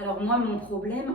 Alors moi, mon problème,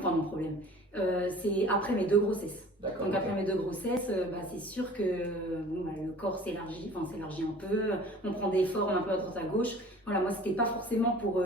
c'est après mes deux grossesses. D'accord, Donc ok. après mes deux grossesses, c'est sûr que bon, le corps s'élargit un peu, on prend des formes un peu à droite à gauche. Voilà, moi c'était pas forcément pour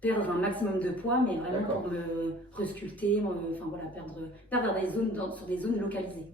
perdre un maximum de poids, mais vraiment D'accord. pour me resculpter, enfin voilà, perdre des zones sur des zones localisées.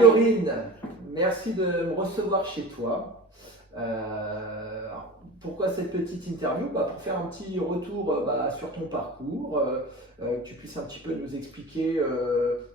Dorine, merci de me recevoir chez toi. Alors, pourquoi cette petite interview? Pour faire un petit retour sur ton parcours, que tu puisses un petit peu nous expliquer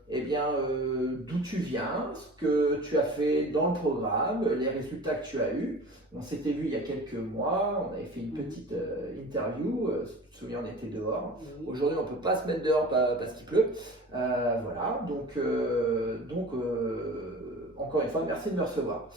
d'où tu viens, ce que tu as fait dans le programme, les résultats que tu as eus. On s'était vu il y a quelques mois, on avait fait une petite interview, tu te souviens, on était dehors. Aujourd'hui, on ne peut pas se mettre dehors parce qu'il pleut. Voilà, encore une fois, merci de me recevoir.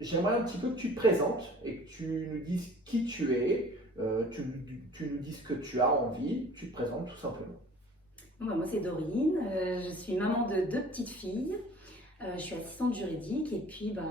J'aimerais un petit peu que tu te présentes et que tu nous dises qui tu es, tu nous dises ce que tu as envie, tu te présentes tout simplement. Bon, moi c'est Dorine, je suis maman de deux petites filles, je suis assistante juridique et puis voilà,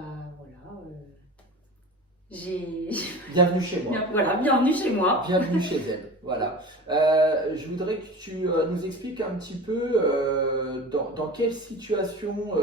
j'ai... Bienvenue chez moi. Voilà, bienvenue chez moi. Bienvenue chez elle. Voilà. Je voudrais que tu nous expliques un petit peu dans quelle situation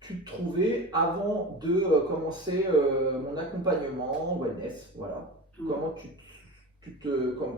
tu te trouvais avant de commencer mon accompagnement wellness. Voilà. Comment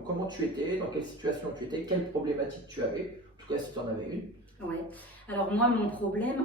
comment tu étais, dans quelle situation tu étais, quelles problématiques tu avais, en tout cas si tu en avais une. Ouais. Alors moi, mon problème,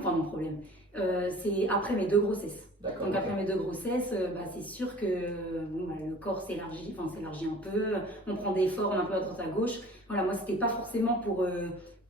c'est après mes deux grossesses. D'accord. Donc Ok. après mes deux grossesses, c'est sûr que le corps s'élargit un peu, on prend des formes un peu à droite à gauche. Voilà, moi c'était pas forcément pour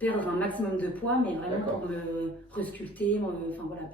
perdre un maximum de poids, mais vraiment D'accord. pour me resculpter, enfin voilà,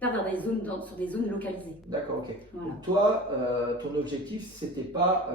perdre des zones sur des zones localisées. D'accord, ok. Voilà. Donc toi, ton objectif, c'était pas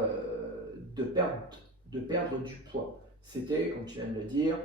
de perdre du poids. C'était, comme tu viens de le dire,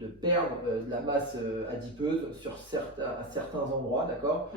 de perdre de la masse adipeuse à certains endroits, d'accord.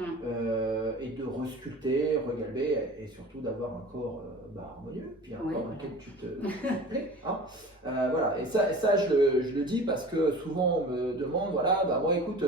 Et de resculpter, regalber, et surtout d'avoir un corps harmonieux, puis un corps dans lequel tu te plais. Hein. Voilà, et ça je le dis parce que souvent on me demande, voilà, moi écoute,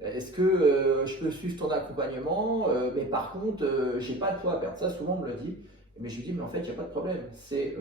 est-ce que je peux suivre ton accompagnement, mais par contre, j'ai pas de poids à perdre. Ça, souvent, on me le dit. Mais je lui dis, mais en fait, il n'y a pas de problème. C'est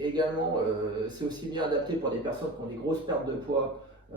également, c'est aussi bien adapté pour des personnes qui ont des grosses pertes de poids, qui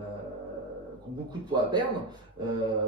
ont beaucoup de poids à perdre,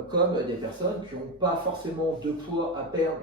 comme des personnes qui n'ont pas forcément de poids à perdre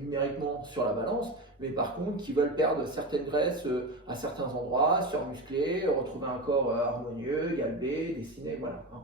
numériquement sur la balance, mais par contre qui veulent perdre certaines graisses à certains endroits, surmuscler, retrouver un corps harmonieux, galbé, dessiné, voilà. Hein.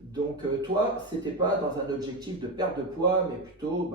Donc toi, c'était pas dans un objectif de perte de poids, mais plutôt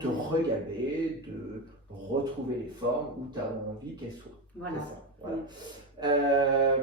de regaler, de retrouver les formes où tu as envie qu'elles soient. Voilà. C'est ça. Voilà.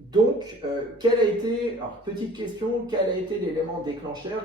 Donc, quel a été, alors petite question, quel a été l'élément déclencheur?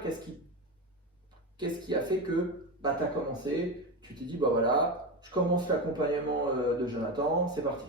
Qu'est-ce qui a fait que tu as commencé, tu t'es dit, voilà, je commence l'accompagnement de Jonathan, c'est parti.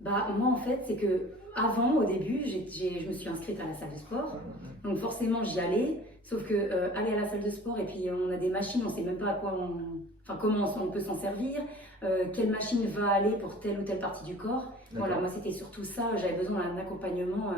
Moi en fait c'est que avant, au début, je me suis inscrite à la salle de sport, donc forcément j'y allais, sauf que aller à la salle de sport et puis on a des machines, on ne sait même pas comment on peut s'en servir, quelle machine va aller pour telle ou telle partie du corps. Voilà, moi c'était surtout ça, j'avais besoin d'un accompagnement,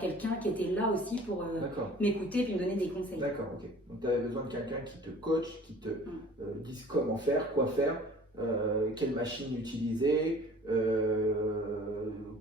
quelqu'un qui était là aussi pour m'écouter puis me donner des conseils. D'accord, ok. Donc tu avais besoin de quelqu'un qui te coach, qui te dise comment faire, quoi faire, quelle machine utiliser,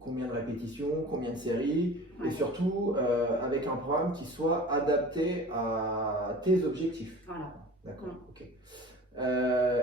combien de répétitions, combien de séries, et surtout avec un programme qui soit adapté à tes objectifs. Voilà. D'accord, ok.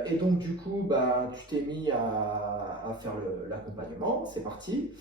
Et donc du coup, tu t'es mis à faire l'accompagnement, c'est parti.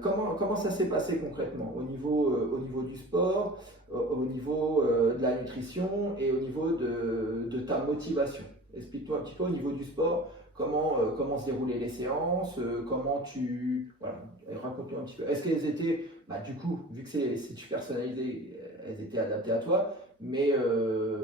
Comment ça s'est passé concrètement au niveau du sport, au niveau de la nutrition et au niveau de ta motivation? Explique-toi un petit peu au niveau du sport, comment se déroulaient les séances, voilà, raconte-nous un petit peu. Est-ce qu'elles étaient, du coup, vu que c'est du personnalisé, elles étaient adaptées à toi, mais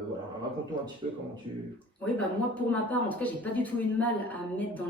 voilà, raconte-nous un petit peu comment tu... Oui, moi pour ma part, en tout cas, j'ai pas du tout eu de mal à mettre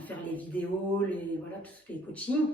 faire les vidéos, tous les coachings.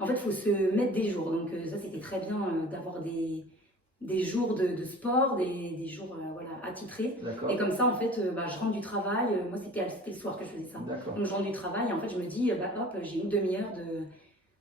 En fait, il faut se mettre des jours. Donc ça, c'était très bien d'avoir des jours de sport, des jours attitrés. Et comme ça, en fait, je rentre du travail. Moi, c'était le soir que je faisais ça. Donc je rentre du travail et en fait, je me dis, hop, j'ai une demi-heure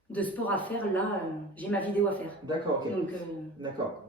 de sport à faire, là, j'ai ma vidéo à faire. D'accord, ok. Donc, D'accord.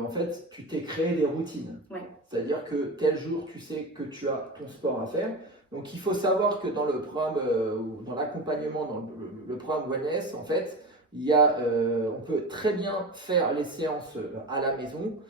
En fait, tu t'es créé des routines. ouais. C'est-à-dire que tel jour, tu sais que tu as ton sport à faire. Donc, il faut savoir que dans le programme, ou dans l'accompagnement, dans le programme Wellness, en fait, on peut très bien faire les séances à la maison,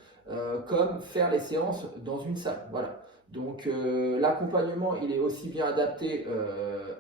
comme faire les séances dans une salle. Voilà. Donc, l'accompagnement, il est aussi bien adapté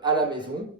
à la maison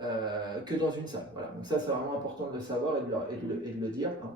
que dans une salle. Voilà. Donc ça, c'est vraiment important de le savoir et de le dire, hein.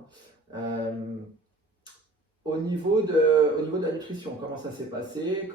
Au niveau de la nutrition, comment ça s'est passé?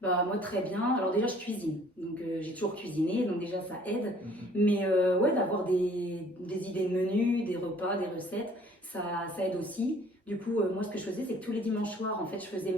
Bah, moi, très bien. Alors déjà, je cuisine. Donc, j'ai toujours cuisiné. Donc déjà, ça aide. Mhm. Mais ouais, d'avoir des idées de menus, des repas, des recettes, ça aide aussi. Du coup, moi, ce que je faisais, c'est que tous les dimanches soirs, en fait, je faisais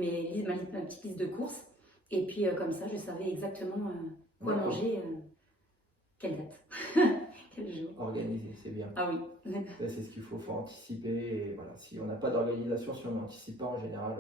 ma petite liste de courses. Et puis, comme ça, je savais exactement quoi D'accord. manger, quelle date, quel jour. Organisé, c'est bien. Ah oui. Ça, c'est ce qu'il faut anticiper. Et voilà, si on n'a pas d'organisation, si on n'anticipe pas, en général,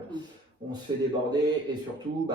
on se fait déborder et surtout,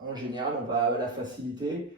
en général, on va à la facilité.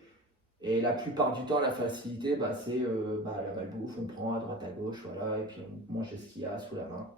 Et la plupart du temps, la facilité, c'est la malbouffe, on prend à droite à gauche, voilà, et puis on mange ce qu'il y a sous la main.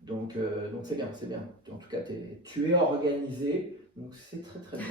Donc c'est bien, c'est bien. En tout cas, tu es organisé, donc c'est très très bien.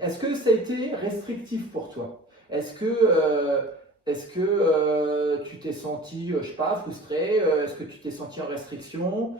Est-ce que ça a été restrictif pour toi? Est-ce que tu t'es senti, je sais pas, frustré? Est-ce que tu t'es senti en restriction?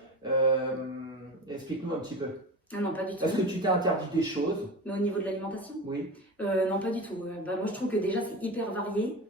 Explique-nous un petit peu. Ah non, pas du tout. Est-ce que tu t'es interdit des choses? Mais au niveau de l'alimentation? Oui. Non, pas du tout. Moi, je trouve que déjà, c'est hyper varié.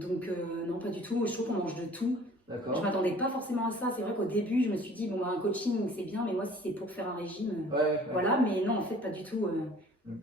Donc, non, pas du tout. Je trouve qu'on mange de tout. D'accord. Je m'attendais pas forcément à ça. C'est vrai qu'au début, je me suis dit, bon, un coaching, c'est bien, mais moi, si c'est pour faire un régime, voilà. Mais non, en fait, pas du tout.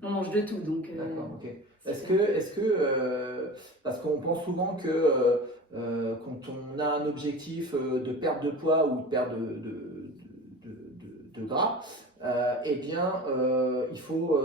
On mange de tout. Donc, d'accord, ok. Parce qu'on pense souvent que quand on a un objectif de perte de poids ou de perte de gras, il faut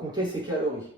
compter ses calories.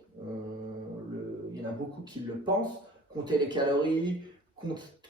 Il y en a beaucoup qui le pensent, compter les calories,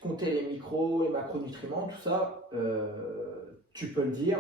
compter les micros, les macronutriments, tout ça, tu peux le dire,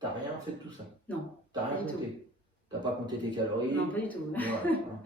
tu n'as rien fait de tout ça. Non. Tu n'as rien compté. Tu n'as pas compté tes calories. Non, pas du tout. Voilà, hein.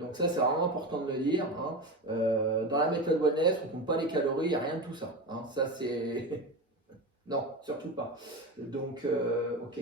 Donc ça, c'est vraiment important de le dire, hein. Dans la méthode Wellness, on ne compte pas les calories, il n'y a rien de tout ça, hein. Ça, c'est... Non, surtout pas. Donc, ok.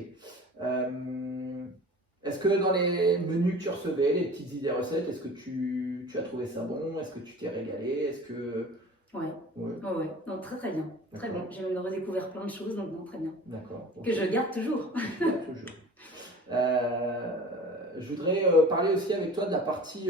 Est-ce que dans les menus que tu recevais, les petites idées recettes, est-ce que tu as trouvé ça bon? Est-ce que tu t'es régalé? Est-ce que... Ouais. Non, très très bien. Très bon. J'ai même redécouvert plein de choses, donc non, très bien. D'accord. Que je garde toujours. Toujours. Je voudrais parler aussi avec toi de la partie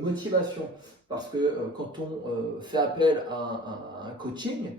motivation. Parce que quand on fait appel à un coaching,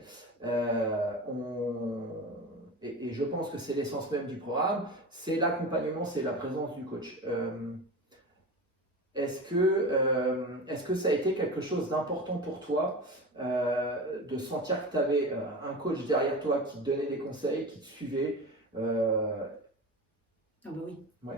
et je pense que c'est l'essence même du programme, c'est l'accompagnement, c'est la présence du coach. Est-ce que ça a été quelque chose d'important pour toi de sentir que tu avais un coach derrière toi qui te donnait des conseils, qui te suivait? Ah bah oui. Ouais.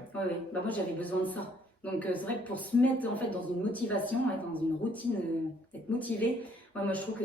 Bah moi j'avais besoin de ça. Donc c'est vrai que pour se mettre en fait dans une motivation, dans une routine, d'être motivé, moi je trouve que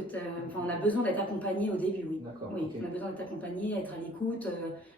on a besoin d'être accompagné au début, oui. D'accord. Oui, Okay. on a besoin d'être accompagné, être à l'écoute,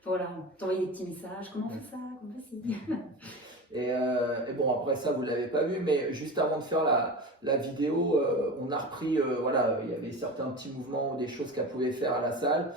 voilà, t'envoyer des petits messages, comment on fait ça, comment on fait ci. Et bon, après ça, vous ne l'avez pas vu, mais juste avant de faire la vidéo, on a repris, voilà, il y avait certains petits mouvements ou des choses qu'elle pouvait faire à la salle.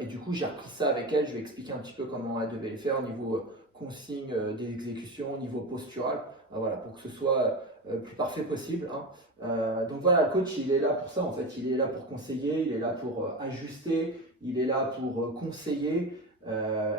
Et du coup, j'ai repris ça avec elle. Je vais expliquer un petit peu comment elle devait les faire au niveau consigne d'exécution, au niveau postural, voilà, pour que ce soit le plus parfait possible, hein. Donc voilà, le coach, il est là pour ça en fait. Il est là pour conseiller, il est là pour ajuster, il est là pour conseiller.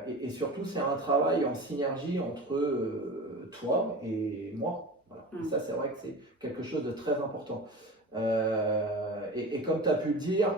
Et surtout, c'est un travail en synergie entre toi et moi. Voilà. Et ça, c'est vrai que c'est quelque chose de très important. Et comme tu as pu le dire,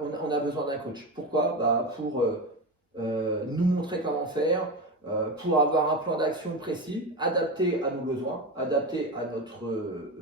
on a besoin d'un coach. Pourquoi? Pour nous montrer comment faire, pour avoir un plan d'action précis, adapté à nos besoins, adapté à notre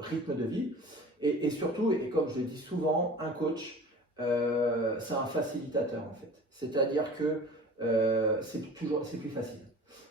rythme de vie. Et surtout, et comme je le dis souvent, un coach, c'est un facilitateur en fait. C'est-à-dire que c'est plus facile.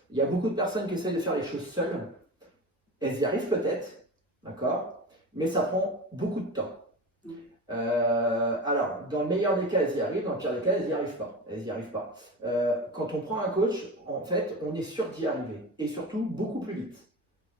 Il y a beaucoup de personnes qui essayent de faire les choses seules. Elles y arrivent peut-être, d'accord, mais ça prend beaucoup de temps. Alors, dans le meilleur des cas, elles y arrivent, dans le pire des cas, elles n'y arrivent pas. Quand on prend un coach, en fait, on est sûr d'y arriver, et surtout beaucoup plus vite.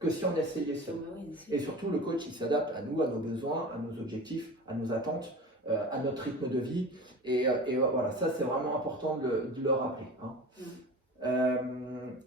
que si on essayait seul. Oui, Et surtout, le coach, il s'adapte à nous, à nos besoins, à nos objectifs, à nos attentes, à notre rythme de vie. Et voilà, ça, c'est vraiment important de le rappeler. Hein.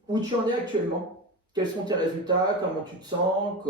Où tu en es actuellement? Quels sont tes résultats? Comment tu te sens?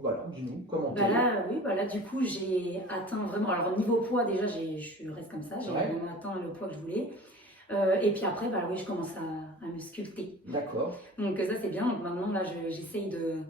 Voilà, dis-nous, comment tu es? Là, du coup, j'ai atteint vraiment. Alors, niveau poids, déjà, je reste comme ça. J'ai vraiment atteint le poids que je voulais. Et puis après, je commence à me sculpter. D'accord. Donc, ça, c'est bien. Donc, maintenant, là, j'essaye de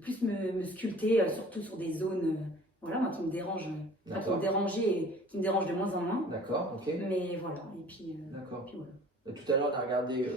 plus me sculpter, surtout sur des zones moi, qui me dérangent. Enfin, qui me dérangeaient et qui me dérangent de moins en moins. D'accord, ok. Mais voilà. Et puis, d'accord. Puis voilà. Tout à l'heure, on a regardé,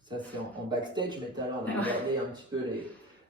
ça c'est en backstage, mais tout à l'heure, on a regardé un petit peu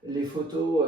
les photos,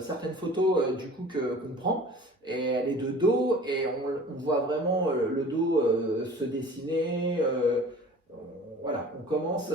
certaines photos du coup qu'on prend. Et elle est de dos et on voit vraiment le dos se dessiner. Voilà, on commence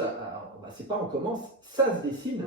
c'est pas on commence, ça se dessine.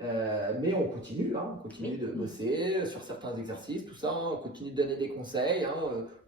Mais on continue, hein, on continue de bosser sur certains exercices, tout ça, on continue de donner des conseils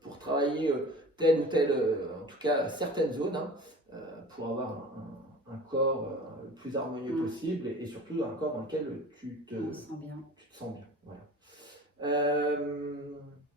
pour travailler telle ou telle, en tout cas certaines zones, pour avoir un corps le plus harmonieux possible et surtout un corps dans lequel tu te sens bien. Voilà.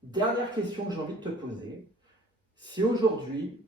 Dernière question que j'ai envie de te poser. Si aujourd'hui,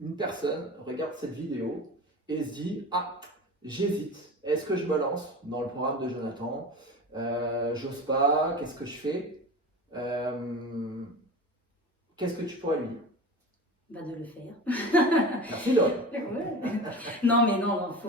une personne regarde cette vidéo et se dit « Ah, j'hésite, est-ce que je me lance dans le programme de Jonathan? J'ose pas, qu'est-ce que je fais ?» Qu'est-ce que tu pourrais lui dire? De le faire. Merci Laure. Non,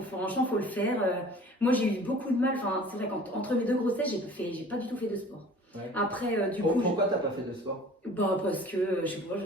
franchement, faut le faire. Moi, j'ai eu beaucoup de mal. Enfin, c'est vrai qu'entre mes deux grossesses, j'ai pas du tout fait de sport. Ouais. Après, pourquoi t'as pas fait de sport? Parce que, je sais pas,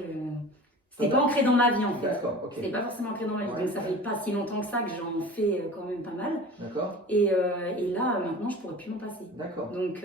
c'était pas ancré dans ma vie en fait. D'accord, ok. C'était pas forcément ancré dans ma vie. Donc ça fait pas si longtemps que ça que j'en fais quand même pas mal. D'accord. Et là, maintenant, je pourrais plus m'en passer. D'accord. Donc,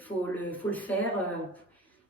faut le faire.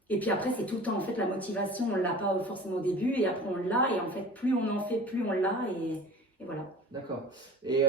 Et puis après, c'est tout le temps, en fait, la motivation, on ne l'a pas forcément au début, et après on l'a, et en fait, plus on en fait, plus on l'a, et voilà. D'accord. Et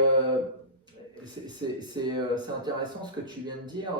c'est intéressant ce que tu viens de dire.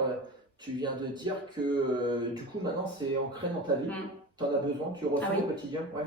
Tu viens de dire que du coup, maintenant, c'est ancré dans ta vie. Tu en as besoin, tu ressens au quotidien? Oui.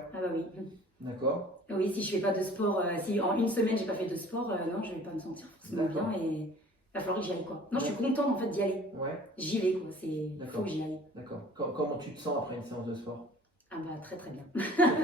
D'accord. Oui, si je fais pas de sport, si en une semaine, j'ai pas fait de sport, non, je vais pas me sentir forcément bien, et... Il va falloir que j'y aille, quoi. Non, je suis contente en fait d'y aller. J'y vais, quoi. Il faut que j'y aille. D'accord. Comment tu te sens après une séance de sport? Très bien.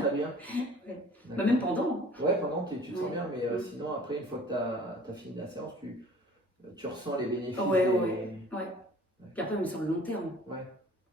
Très bien. Même pendant. Pendant, tu te sens bien, mais sinon, après, une fois que tu as fini la séance, tu ressens les bénéfices. Puis après, mais sur le long terme.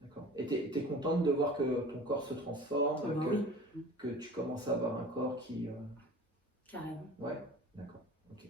D'accord. Et tu es contente de voir que ton corps se transforme, que tu commences à avoir un corps qui. Carrément. D'accord. Ok.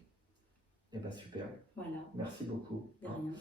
Eh bien, super. Voilà. Merci beaucoup. De rien.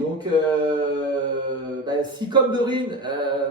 Donc, si comme Dorine,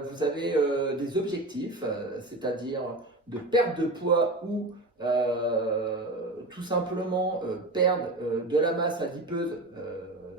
vous avez des objectifs, c'est-à-dire de perte de poids ou tout simplement perdre de la masse adipeuse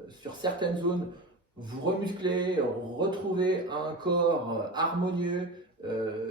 sur certaines zones, vous remuscler, retrouver un corps harmonieux,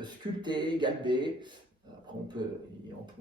sculpté, galbé. Après,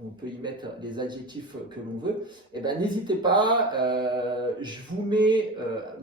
on peut y mettre les adjectifs que l'on veut. Et ben, n'hésitez pas,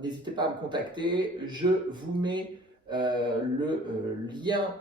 n'hésitez pas à me contacter. Je vous mets le lien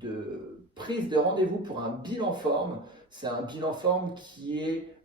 de prise de rendez-vous pour un bilan forme. C'est un bilan forme qui est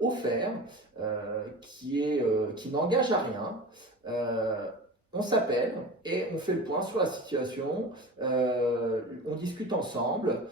offert, qui n'engage à rien. On s'appelle et on fait le point sur la situation, on discute ensemble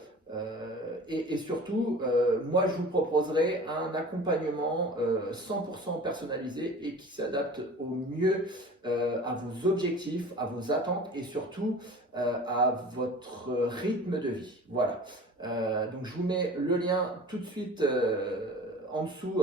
et surtout, moi je vous proposerai un accompagnement 100% personnalisé et qui s'adapte au mieux à vos objectifs, à vos attentes et surtout à votre rythme de vie. Voilà. Donc je vous mets le lien tout de suite en dessous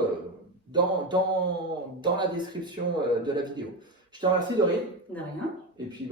dans la description de la vidéo. Je te remercie Dorine. De rien. Et puis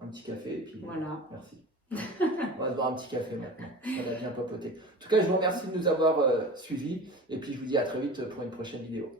un petit café et puis voilà. Merci. On va se boire un petit café maintenant. On a bien papoté. En tout cas, je vous remercie de nous avoir suivis et puis je vous dis à très vite pour une prochaine vidéo.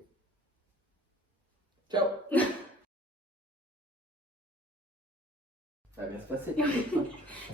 Ciao. Ça va bien se passer.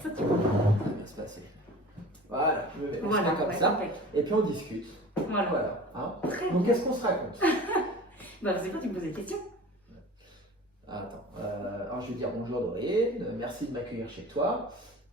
Ça va bien se passer. Voilà, je me mets comme ça. Et puis on discute. Voilà. Hein. Donc qu'est-ce qu'on se raconte? C'est toi qui me poses des questions. Attends, alors je vais dire bonjour Dorine, merci de m'accueillir chez toi,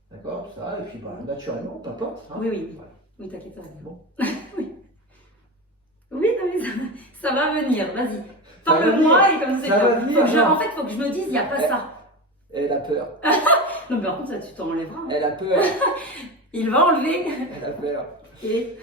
d'accord, tout ça, et puis naturellement, on papote. Hein. Oui, voilà. Oui, t'inquiète pas. Bon. Oui, non mais Ça va venir, vas-y. Ça va Parle-moi venir. et comme c'est Ça va top. venir, En fait, faut que je me dise, il n'y a pas ça. Elle a peur. Non, mais par contre, ça, tu t'en enlèveras. Elle a peur. Il va enlever. Elle a peur. Et...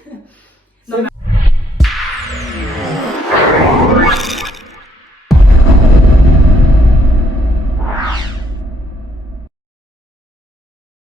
Non, mais...